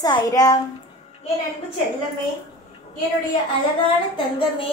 சாய்ரா, என் அன்பு செல்லமே, என்னுடைய அழகான தங்கமே,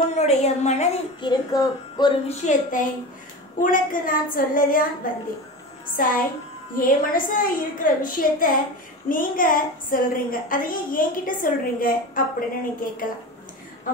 உன்னுடைய மனதில் இருக்கும் ஒரு விஷயத்தை உனக்கு நான் சொல்லதான் வந்தேன். சாய், என் மனசுல இருக்கிற விஷயத்த நீங்க சொல்றீங்க, அதையே என்கிட்ட சொல்றீங்க அப்படின்னு நீ கேட்கலாம்.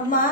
அம்மா,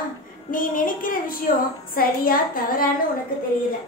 நீ நினைக்கிற விஷயம் சரியா தவறான்னு உனக்கு தெரியல.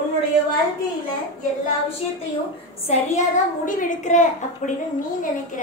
உன்னுடைய வாழ்க்கையில எல்லா விஷயத்தையும் சரியாதான் முடிவெடுக்கிற அப்படின்னு நீ நினைக்கிற.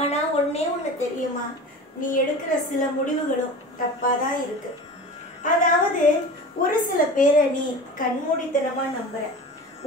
ஆனா ஒன்னே ஒண்ணு தெரியுமா, நீ எடுக்கிற சில முடிவுகளும் தப்பாதான் இருக்கு. அதாவது ஒரு சில பேரை நீ கண்மூடித்தனமா நம்புற.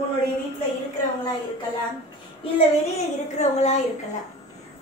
உன்னுடைய வீட்டுல இருக்கிறவங்களா இருக்கலாம், இல்ல வெளியில இருக்கிறவங்களா இருக்கலாம்.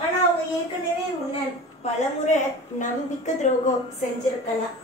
ஆனா அவங்க ஏற்கனவே உன்னை பலமுறை நம்பிக்கை துரோகம் செஞ்சிருக்கலாம்.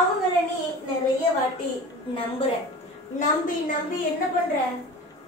அவங்கள நீ நிறைய வாட்டி நம்புற. நம்பி நம்பி என்ன பண்ற,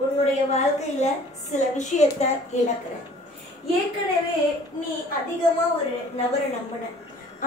உன்னுடைய வாழ்க்கையில சில விஷயத்த இழக்கிற. ஏற்கனவே நீ அதிகமா ஒரு நபரை நம்பின,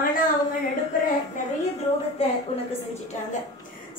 ஆனா அவங்க நடுப்புற நிறைய துரோகத்தை உனக்கு செஞ்சிட்டாங்க.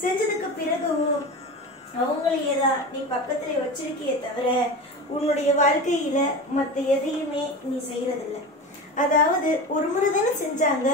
செஞ்சதுக்கு பிறகும் அவங்களையேதான் நீ பக்கத்துல வச்சிருக்கியே தவிர உன்னுடைய வாழ்க்கையில மத்த எதையுமே நீ செய்யறதில்ல. அதாவது ஒரு முறை தானே செஞ்சாங்க,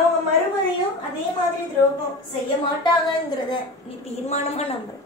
அவங்க மறுமுறையும் அதே மாதிரி துரோகம் செய்ய மாட்டாங்கங்கிறத நீ தீர்மானமா நம்புற.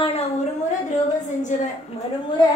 ஆனா ஒரு முறை துரோகம் செஞ்சவன் மறுமுறை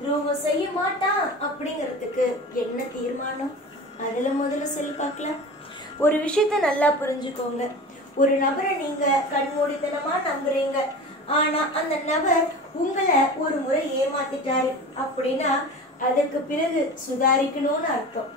துரோகம் செய்ய மாட்டான் அப்படிங்கிறதுக்கு என்ன தீர்மானம்? அதுல முதல்ல சொல்லி பார்க்கலாம். ஒரு விஷயத்த நல்லா புரிஞ்சுக்கோங்க. ஒரு நபரை நீங்க கண்மூடித்தனமா நம்புறீங்க, ஆனா அந்த நபர் உங்களை ஒரு முறை ஏமாத்திட்டாரு அப்படின்னா அதற்கு பிறகு சுதாரிக்கணும்னு அர்த்தம்.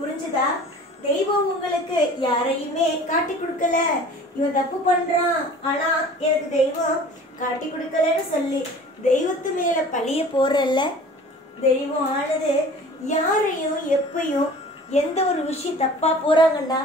புரிஞ்சுதா? தெய்வம் உங்களுக்கு யாரையுமே காட்டி கொடுக்கல. இவன் தப்பு பண்றான், ஆனா எனக்கு தெய்வம் காட்டி கொடுக்கலன்னு சொல்லி தெய்வத்து மேல பழிய போறல்ல. தெய்வம் ஆனது யாரையும் எப்பயும் எந்த ஒரு விஷயம் தப்பா போறாங்கன்னா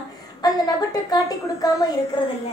அந்த நபர்கிட்ட காட்டி கொடுக்காம இருக்கிறதில்ல.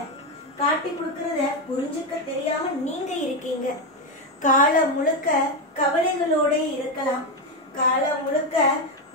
காட்டி கொடுக்கறத புரிஞ்சுக்க தெரியாம நீங்க இருக்கீங்க. காலம் முழுக்க கவலைகளோட இருக்கலாம், காலம் முழுக்க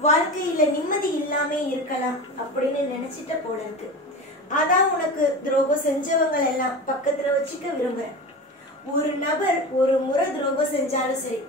வாழ்க்கையில நிம்மதி இல்லாம இருக்கலாம் அப்படின்னு நினைச்சிட்ட போல இருக்கு. அதான் உனக்கு துரோகம் செஞ்சவங்க எல்லாம் பக்கத்துல வச்சுக்க விரும்புற. ஒரு நபர் ஒரு முறை துரோகம் செஞ்சாலும் சரி,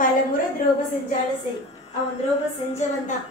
பல முறை துரோகம் செஞ்சாலும் சரி, அவன் துரோகம் செஞ்சவன் தான்.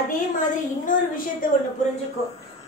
அதே மாதிரி இன்னொரு விஷயத்த ஒண்ணு புரிஞ்சுக்கோ.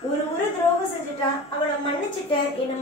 ஒரு முறை துரோகம் செஞ்சுட்டான், அவனை மன்னிச்சுட்ட, என்ன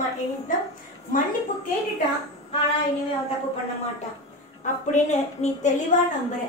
மன்னிப்பு கேட்டுட்டான், ஆனா இனிமே அவன் தப்பு பண்ண மாட்டான் அப்படின்னு நீ தெளிவா நம்புற.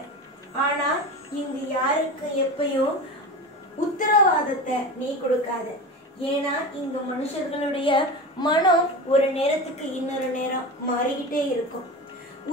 ஆனா இங்க யாருக்கு எப்பயும் உத்தரவாதத்தை நீ கொடுக்காத. ஏன்னா இங்க மனுஷர்களுடைய மனம் ஒரு நேரத்துக்கு இன்னொரு நேரம் மாறிக்கிட்டே இருக்கும்.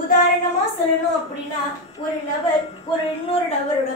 உதாரணமா சொல்லணும் அப்படின்னா, ஒரு நபர் ஒரு இன்னொரு நபரோட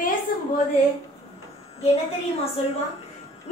பேசும்போது என்ன தெரியுமா சொல்வான்?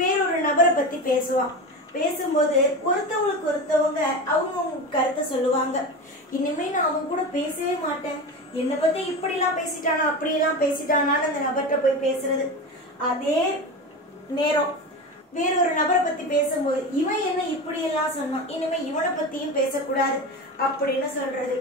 வேறொரு நபரை பத்தி பேசுவான். பேசும்போது ஒருத்தவங்களுக்கு ஒருத்தவங்க அவங்க கருத்தை சொல்லுவாங்க. இனிமே நான் அவங்க கூட பேசவே மாட்டேன், என்னை பத்தி இப்படி எல்லாம் பேசிட்டானா அப்படி எல்லாம் பேசிட்டானான்னு அந்த நபர்கிட்ட போய் பேசுறது. அதே நேரம் வேறொரு நபரை பத்தி பேசும்போது இவன் என்ன இப்படி எல்லாம் சொன்னான், இனிமே இவனை பத்தியும் பேசக்கூடாது அப்படின்னு சொல்றது.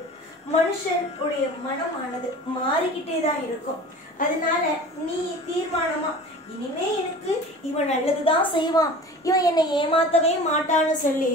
மனுஷனுடைய மனமானது மாறிக்கிட்டே தான் இருக்கும். அதனால நீ தீர்மானமா இனிமே எனக்கு இவன் நல்லதுதான் செய்வான், இவன் என்னை ஏமாத்தவே மாட்டான்னு சொல்லி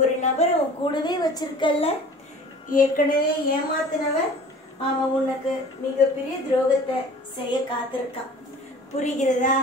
ஒரு நபரை உன் கூடவே வச்சிருக்கல்ல. ஏற்கனவே ஏமாத்தினவன் அவன் உனக்கு மிகப்பெரிய துரோகத்தை செய்ய காத்திருக்கான். புரிகிறதா?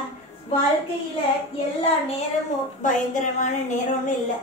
வாழ்க்கையில எல்லா நேரமும் பயங்கரமான நேரம்னு இல்லை.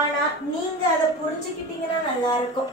ஆனா நீங்க அதை புரிஞ்சுக்கிட்டீங்கன்னா நல்லா இருக்கும்.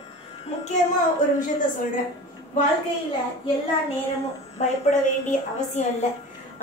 முக்கியமா ஒரு விஷயத்த சொல்றேன். வாழ்க்கையில எல்லா நேரமும் பயப்பட வேண்டிய அவசியம் இல்லை.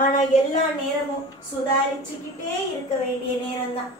ஆனா எல்லா நேரமும் சுதாரிச்சுக்கிட்டே இருக்க வேண்டிய நேரம் தான்.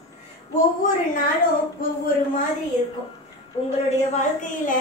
ஒவ்வொரு நாளும் ஒவ்வொரு மாதிரி இருக்கும். உங்களுடைய வாழ்க்கையில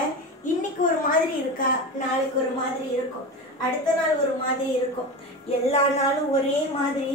இன்னைக்கு ஒரு மாதிரி இருக்கா, நாளைக்கு ஒரு மாதிரி இருக்கும், அடுத்த நாள் ஒரு மாதிரி இருக்கும். எல்லா நாளும் ஒரே மாதிரி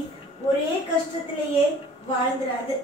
ஒரே கஷ்டத்திலேயே வாழ்ந்துராது.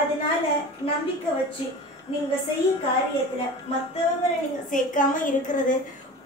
அதனால நம்பிக்கை வச்சு நீங்க செய்யும் காரியத்துல மற்றவங்களை நீங்க சேர்க்காம இருக்கிறது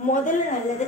முதல்ல நல்லது.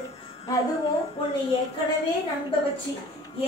அதுவும் உன்னை ஏற்கனவே நம்ப வச்சு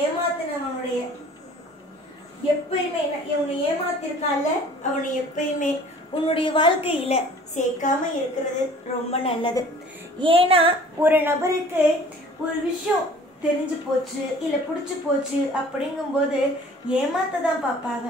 ஏமாத்தினவனுடைய எப்பயுமே இவனை ஏமாத்திருக்கான்ல, அவனை எப்பயுமே உன்னுடைய வாழ்க்கையில சேர்க்காம இருக்கிறது ரொம்ப நல்லது. ஏன்னா ஒரு நபருக்கு ஒரு விஷயம் தெரிஞ்சு போச்சு இல்ல பிடிச்சு போச்சு அப்படிங்கும்போது ஏமாத்ததான் பார்ப்பாங்க.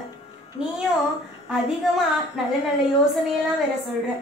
நீயும் அதிகமா நல்ல நல்ல யோசனையெல்லாம் வேற சொல்ற.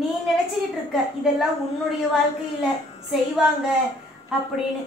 நீ நினைச்சுக்கிட்டு இருக்க இதெல்லாம் உன்னுடைய வாழ்க்கையில செய்வாங்க அப்படின்னு.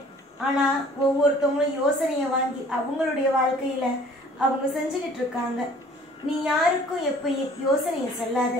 ஆனால் ஒவ்வொருத்தவங்களும் யோசனையை வாங்கி அவங்களுடைய வாழ்க்கையில் அவங்க செஞ்சுக்கிட்டு இருக்காங்க. நீ யாருக்கும் எப்பயும் யோசனையை சொல்லாத.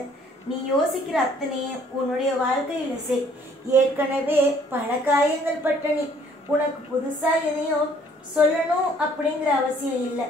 நீ யோசிக்கிற அத்தனையே உன்னுடைய வாழ்க்கையில செய். ஏற்கனவே பல காயங்கள் பட்ட நீ உனக்கு புதுசா எதையும் சொல்லணும் அப்படிங்கிற அவசியம் இல்லை.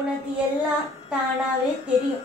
உனக்கு எல்லாம் தானாவே தெரியும்.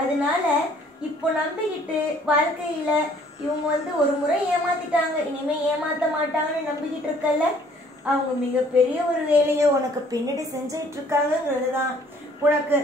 அதனால இப்போ நம்பிக்கிட்டு வாழ்க்கையில இவங்க ஒரு முறை ஏமாத்திட்டாங்க, இனிமே ஏமாத்த மாட்டாங்கன்னு நம்பிக்கிட்டு இருக்கல, அவங்க மிகப்பெரிய ஒரு வேலையை உனக்கு பின்னாடி செஞ்சுக்கிட்டு இருக்காங்கிறது தான் உனக்கு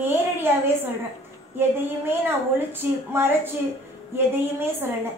நேரடியாகவே சொல்கிறேன். எதையுமே நான் ஒளிச்சு மறைச்சு எதையுமே சொல்லலை.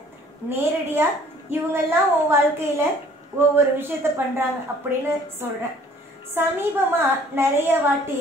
நேரடியாக இவங்கெல்லாம் உன் வாழ்க்கையில் ஒவ்வொரு விஷயத்த பண்ணுறாங்க அப்படின்னு சொல்கிறேன். சமீபமாக நிறைய வாட்டி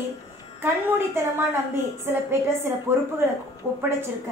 கண்மூடித்தனமாக நம்பி சில பேர்ட்ட சில பொறுப்புகளை ஒப்படைச்சிருக்க.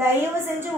தயவு செஞ்சு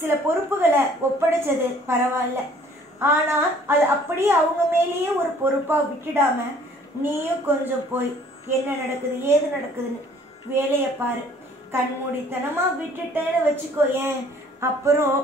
சில பொறுப்புகளை ஒப்படைச்சது பரவாயில்ல, ஆனால் அது அப்படியே அவங்க மேலேயே ஒரு பொறுப்பாக விட்டுடாம நீயும் கொஞ்சம் போய் என்ன நடக்குது ஏது நடக்குதுன்னு வேலையை பாரு. கண்மூடித்தனமாக விட்டுட்டேன்னு வச்சுக்கோ, ஏன் அப்புறம்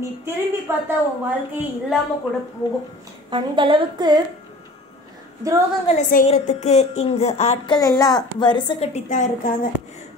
நீ திரும்பி பார்த்தா உன் வாழ்க்கையை இல்லாமல் கூட போகும். அந்த அளவுக்கு துரோகங்களை செய்கிறதுக்கு இங்கே ஆட்கள் எல்லாம் வரிசை கட்டித்தான் இருக்காங்க.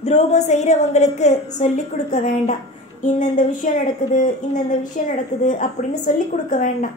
துரோகம் செய்கிறவங்களுக்கு சொல்லி கொடுக்க வேண்டாம். இந்தந்த விஷயம் நடக்குது இந்தந்த விஷயம் நடக்குது அப்படின்னு சொல்லி கொடுக்க வேண்டாம்.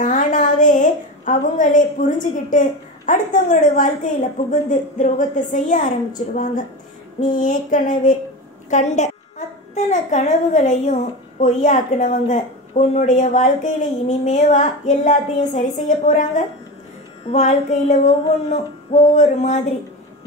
தானாகவே அவங்களே புரிஞ்சுக்கிட்டு அடுத்தவங்களுடைய வாழ்க்கையில் புகுந்து துரோகத்தை செய்ய ஆரம்பிச்சிடுவாங்க. நீ ஏற்கனவே கண்ட அத்தனை கனவுகளையும் பொய்யாக்குனவங்க உன்னுடைய வாழ்க்கையில் இனிமேவா எல்லாத்தையும் சரி செய்ய போகிறாங்க? வாழ்க்கையில் ஒவ்வொன்றும் ஒவ்வொரு மாதிரி.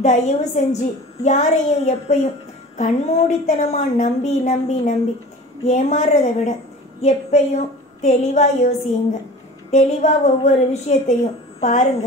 தயவு செஞ்சு யாரையும் எப்பையும் கண்மூடித்தனமாக நம்பி நம்பி நம்பி ஏமாறுறதை விட எப்பையும் தெளிவாக யோசியுங்க. தெளிவாக ஒவ்வொரு விஷயத்தையும் பாருங்க.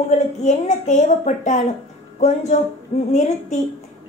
உங்களுக்கு என்ன தேவைப்பட்டாலும் கொஞ்சம் நிறுத்தி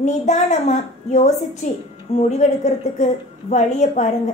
நிதானமாக யோசித்து முடிவெடுக்கிறதுக்கு வழியை பாருங்க.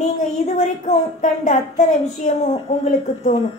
நீங்கள் இதுவரைக்கும் கண்ட அத்தனை விஷயமும் உங்களுக்கு தோணும்,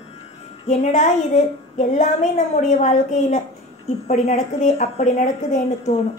என்னடா இது எல்லாமே நம்முடைய வாழ்க்கையில் இப்படி நடக்குதே அப்படி நடக்குதேன்னு தோணும்.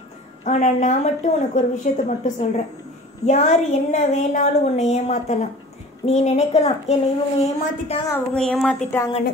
ஆனால் நான் மட்டும் உனக்கு ஒரு விஷயத்தை மட்டும் சொல்கிறேன். யார் என்ன வேணாலும் உன்னை ஏமாற்றலாம். நீ நினைக்கலாம் என்னை இவங்க ஏமாற்றிட்டாங்க அவங்க ஏமாற்றிட்டாங்கன்னு.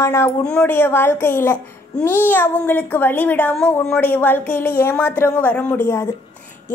ஆனால் உன்னுடைய வாழ்க்கையில் நீ அவங்களுக்கு வழிவிடாமல் உன்னுடைய வாழ்க்கையில் ஏமாத்துறவங்க வர முடியாது.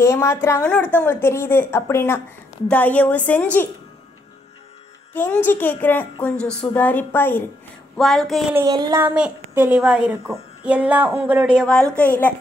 ஏமாத்துறாங்கன்னு ஒருத்தவங்களுக்கு தெரியுது அப்படின்னா தயவு செஞ்சு கெஞ்சி கேட்குறேன், கொஞ்சம் சுதாரிப்பாக இரு. வாழ்க்கையில் எல்லாமே தெளிவாக இருக்கும். எல்லாம் உங்களுடைய வாழ்க்கையில்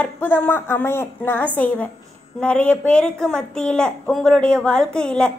அற்புதமாக அமைய நான் செய்வேன். நிறைய பேருக்கு மத்தியில் உங்களுடைய வாழ்க்கையில்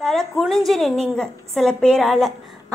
தலை குனிஞ்சு நின்னீங்க சில பேரால்.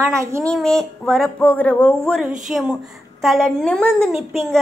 ஆனால் இனிமே வரப்போகிற ஒவ்வொரு விஷயமும் தலை நிமிர்ந்து நிற்பீங்க.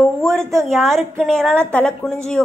ஒவ்வொருத்தரும் யாருக்கு நேரால தலை குனிஞ்சியோ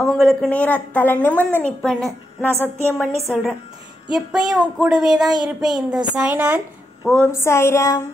அவங்களுக்கு நேராக தலை நிமிர்ந்து நிற்பேன்னு நான் சத்தியம் பண்ணி சொல்கிறேன். எப்பயும் உன் கூடவே தான் இருப்பேன். இந்த சாய்நாத். ஓம் சாய்ராம்.